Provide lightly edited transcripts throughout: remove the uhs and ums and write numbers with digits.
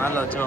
હાલો જો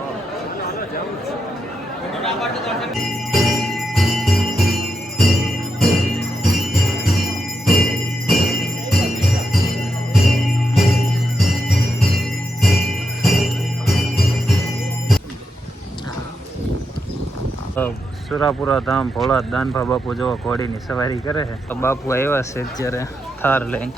સુરાપુરા ધામ ભોળા દાનભા બાપુ જો ઘોડીની સવારી કરે છે. તો બાપુ આવ્યા છે અત્યારે થાર લઈને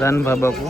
દાનભા બાપુ.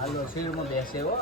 હાલો શિરમાં બેસે હો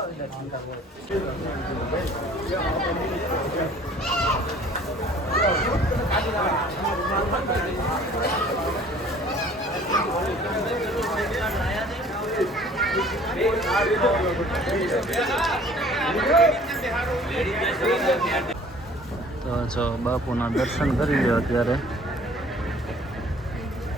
તો જો બાપુના દર્શન કરી લો અત્યારે.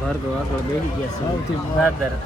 ભાર્ગવ આગળ બેસી ગયા સૌથી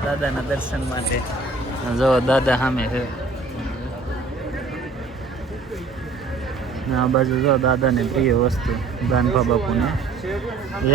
દાદાના દર્શન માટે. જો દાદા સામે છે. આ બાજુ જો દાદાની પ્રિય વસ્તુ દાનભા બાપુને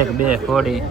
1-2 ઘોડી.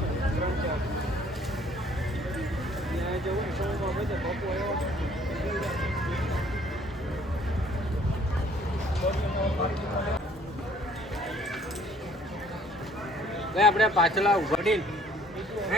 આપણે પાછલા ઉઘાડી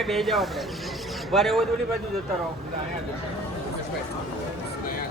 બે જાઓ ઉભા રહેવો તો ઓલી બાજુ જતા રહો.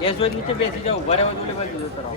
યશભાઈ નીચે બેસી જાઓ ઉભા રહેવો તો ઓલી બાજુ જતા રહો.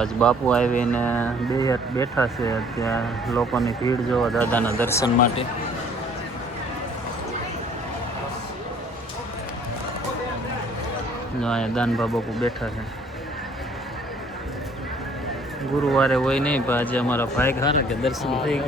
આજ બાપુ આવીને બેઠા છે. ત્યાં લોકોની ભીડ જોવા દાદાના દર્શન માટે. અહીંયા દાનભા બાપુ બેઠા છે. ગુરુવારે હોય નહીં પણ આજે અમારા ભાઈ ખારા કે દર્શન થઈ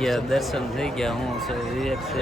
ગયા. હું વિવેક છે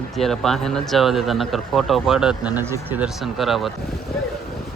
અત્યારે પાસે ન જવા દેતા, નકર ફોટો પાડત ને નજીકથી દર્શન કરાવત.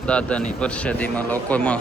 દાદાની પ્રસાદીમાં લોકોમાં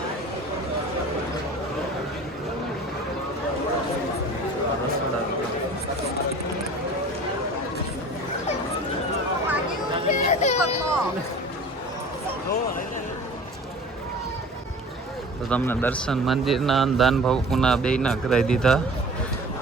તો તમને દર્શન મંદિરના દાનભા બાપુના બેયના કરાવી દીધા.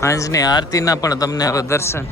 સાંજની આરતીના પણ તમને હવે દર્શન.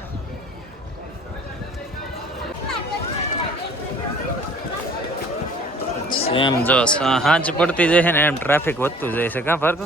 એમ જો સાંજ પડતી જાય ને એમ ટ્રાફિક વધતું જાય છે. કાં ભાર્ગવ?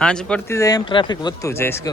સાંજ પડતી જાય એમ ટ્રાફિક વધતું જાય છે.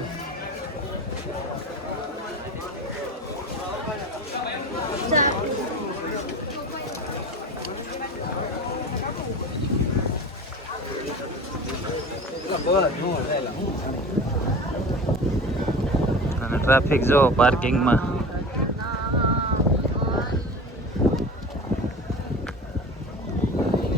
અને ટ્રાફિક જો પાર્કિંગમાં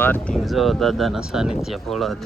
પાર્કિંગ જો દાદાના સાનિધ્ય ભોળાત.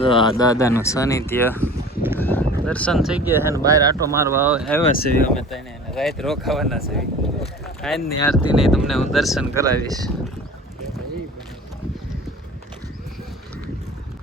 જો આ દાદાનું સાનિધ્ય દર્શન થઈ ગયા છે ને બહાર આટો મારવા આવ્યા છે અમે તને રાત રોકાવાના છે. આજની આરતી નહીં તમને હું દર્શન કરાવીશ.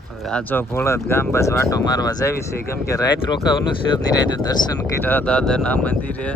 હવે આ જો ભોળાત ગામ બાજુ આટો મારવા જાવી છે કેમ કે રાત રોકાવાનું છે. નિરાતે દર્શન કર્યા દાદાના મંદિરે.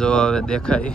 જો હવે દેખાય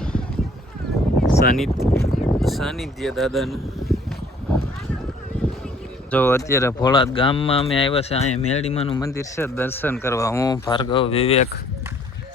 સાનિધ્ય દાદાનું. જો અત્યારે ભોળાત ગામમાં અમે આવ્યા છે. અહીંયા મેરડીમાનું મંદિર છે દર્શન કરવા. હું ભાર્ગવ વિવેક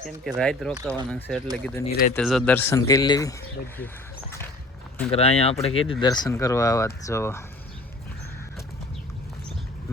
કેમ કે રાત રોકાવાના છે એટલે કીધું નિરાતે જો દર્શન કરી લેવી. અહીંયા આપણે કીધું દર્શન કરવા આવા. જો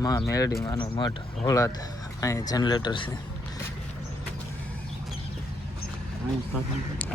માં મેરડીમાનું મઠ ભોળાત. અહીંયા જનરેટર છે.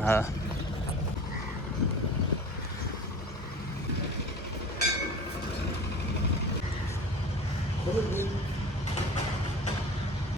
હા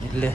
એટલે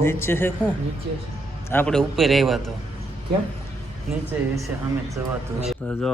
નીચે છે શું નીચે આપણે ઉપર આવ્યા તો કેમ નીચે છે સામે જવાતું. તો જો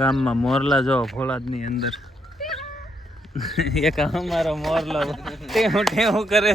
ગામમાં મોરલા જો ભોળાદની અંદર એક અમારો મોરલો ટેવું કરે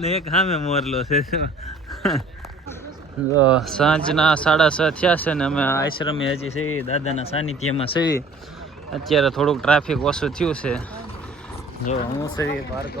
ને એક સામે મોરલો છે. જો સાંજના 6:30 થયા છે ને અમે આશ્રમે હજી છે દાદાના સાનિધ્યમાં છે. અત્યારે થોડુંક ટ્રાફિક ઓછું થયું છે. જો હું છે ભાર્ગવ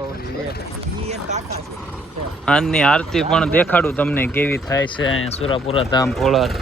આજની આરતી પણ દેખાડું તમને કેવી થાય છે અહીંયા સુરાપુરા ધામ ભોળાત.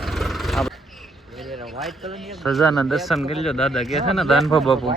સજાના દર્શન કરી લો. દાદા કે છે ને દાનભા બાપુ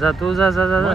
જા તું જા જા જા.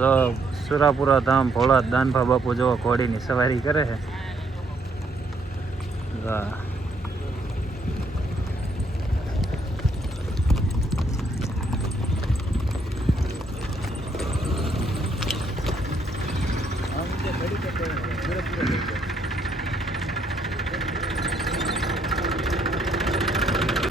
જો સુરાપુરા ધામ ભોળાત દાનભા બાપુ જો ઘોડીની સવારી કરે છે.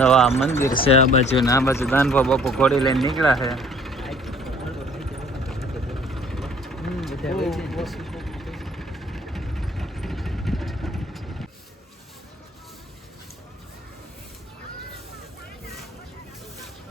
આ મંદિર છે આ બાજુ ને આ બાજુ દાનભા બાપુ ઘોડી લઈને નીકળ્યા છે.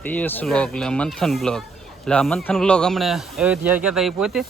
તીસ બ્લોક એટલે મંથન બ્લોક એટલે આ મંથન બ્લોક હમણાં અયોધ્યા ગયા હતા એ પોતે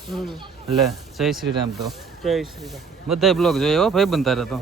લે. જય શ્રી રામ. તો જય શ્રી રામ. બધા બ્લોગ જોઈએ હો ભાઈ બંધારે. તો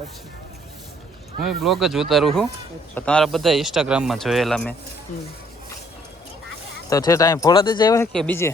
હું બ્લોગ જ ઉતારું છું. તમારા બધા ઇન્સ્ટાગ્રામમાં જોયેલા મેં. તો ઠેઠ અહીં ભોળાદ જ આવ્યા કે બીજે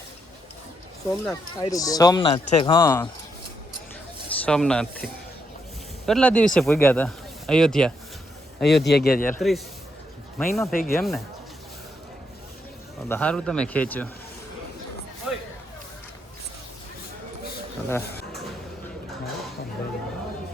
સોમનાથ છે? હા સોમનાથથી કેટલા દિવસે પૂગ્યા હતા અયોધ્યા ગયા ત્યારે? 30 મહિનો થઈ ગયો એમ ને? સારું તમે ખેંચ્યો.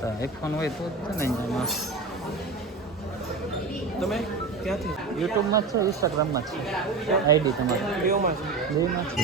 આઈફોન હોય તો જ ને. તમે ક્યાંથી? યુટ્યુબમાં જ છે ઇન્સ્ટાગ્રામમાં જ છે આઈડી તમારી? બેમાં છે.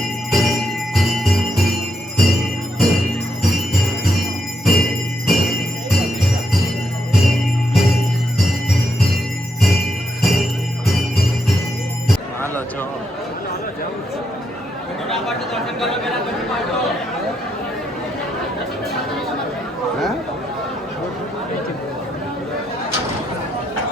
હાલો જો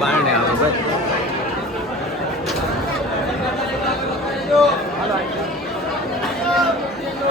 બારણે આવે ભાઈ.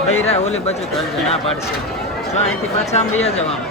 બૈરા ઓલી બાજુ ચાલશે ના પાડશે. જો અહીંથી પાછા આમ વયા જવાનું.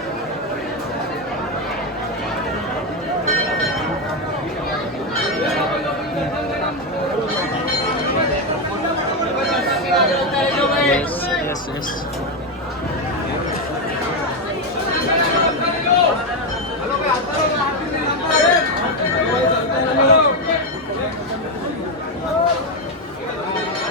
Yes.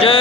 જય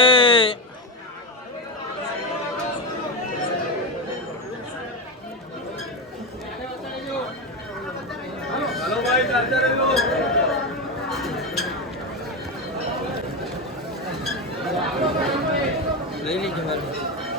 લઈ લીધું.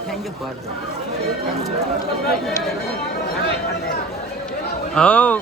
Thank you. હવ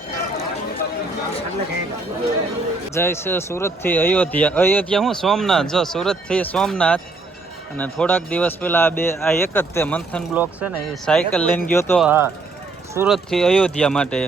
જાય છે સુરતથી અયોધ્યા. અયોધ્યા હું સોમનાથ. જો સુરતથી સોમનાથ. અને થોડાક દિવસ પહેલા આ એક જ તે મંથન બ્લોક છે ને એ સાયકલ લઈને ગયો તો હા સુરતથી અયોધ્યા માટે.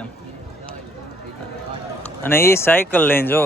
અને એ સાયકલ લઈને જો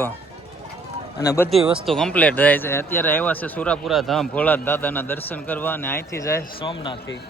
અને બધી વસ્તુ કમ્પ્લીટ જાય છે. અત્યારે આવ્યા છે સુરાપુરા ધામ ભોળાનાથ દાદાના દર્શન કરવા અને અહીંથી જાય સોમનાથથી.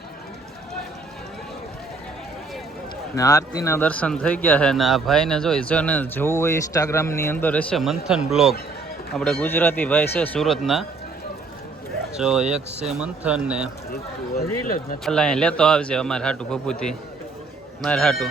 ને આરતીના દર્શન થઈ ગયા છે ને આ ભાઈને જોઈ જેને જોવું હોય ઇન્સ્ટાગ્રામની અંદર હશે મંથન બ્લોગ. આપણે ગુજરાતી ભાઈ છે સુરતના. જો એક છે મંથન ને પેલા અહીં લેતો આવજે અમારે હાટું ભભૂતિ મારે હાટું.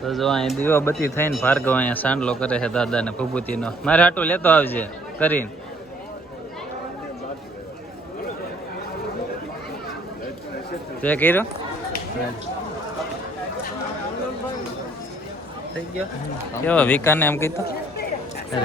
તો જો અહીં દીવાબત્તી થઈને ભાર્ગવ અહીંયા સાંડલો કરે છે દાદાને ભભૂતિનો. મારે હાટું લેતો આવજે કરીને. તે કર્યો થઈ ગયો. કેવો વિકાને એમ કીધું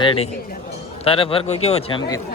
રેડી. તારે ભાર્ગવ કેવો છે એમ કીધું.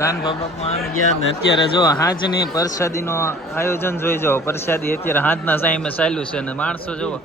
દાન બાબામાં આવી ગયા ને અત્યારે જો હાજની પ્રસાદીનો આયોજન જોઈ જાઓ. પ્રસાદી અત્યારે હાજના ટાઈમે ચાલ્યું છે ને માણસો જોવો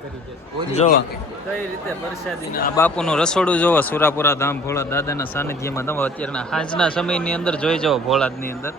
કઈ રીતે પ્રસાદીને આ બાપુનું રસોડું જોવો સુરાપુરા ધામ ભોળા દાદાના સાનિધ્યમાં. તમે અત્યારના હાજના સમયની અંદર જોઈ જાઓ ભોળાદની અંદર.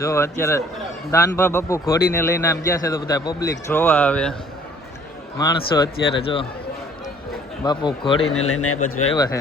જો અત્યારે દાનભા બાપુ ઘોડીને લઈને આમ ગયા છે તો બધા પબ્લિક જોવા આવે માણસો. અત્યારે જો બાપુ ઘોડીને લઈને એ બાજુ આવ્યા છે.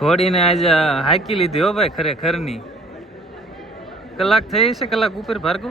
ઘોડીને આજે હાકી લીધી હો ભાઈ ખરેખરની. કલાક થઈ છે કલાક ઉપર ભાર્ગવ.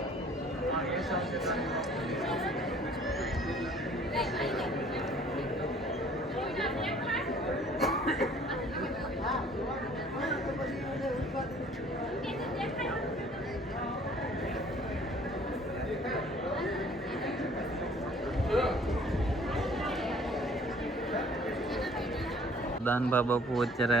દાનભા બાપુ અત્યારે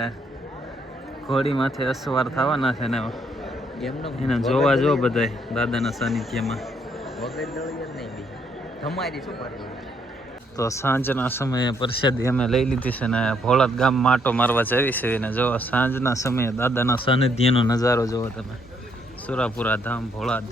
ઘોડીમાંથી અસવાર થવાના છે ને એને જોવા જો બધાય દાદાના સાનિધ્યમાં. તો સાંજના સમયે પ્રસાદી અમે લઈ લીધી છે ને ભોળાદ ગામ માટો મારવા જવી છે. ને જો સાંજના સમયે દાદાના સાનિધ્યનો નજારો જોવો તમે સુરાપુરા ધામ ભોળાદ.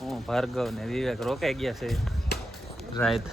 હું ભાર્ગવ ને વિવેક રોકાઈ ગયા છે રાત.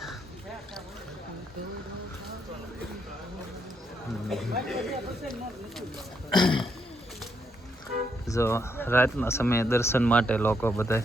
જો રાતના સમયે દર્શન માટે લોકો બધા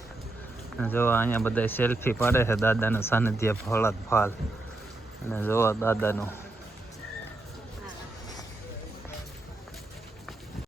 જો અહીંયા બધા સેલ્ફી પાડે છે દાદાના સાનિધ્ય ભોળાદ ફાલ. અને જો દાદાનું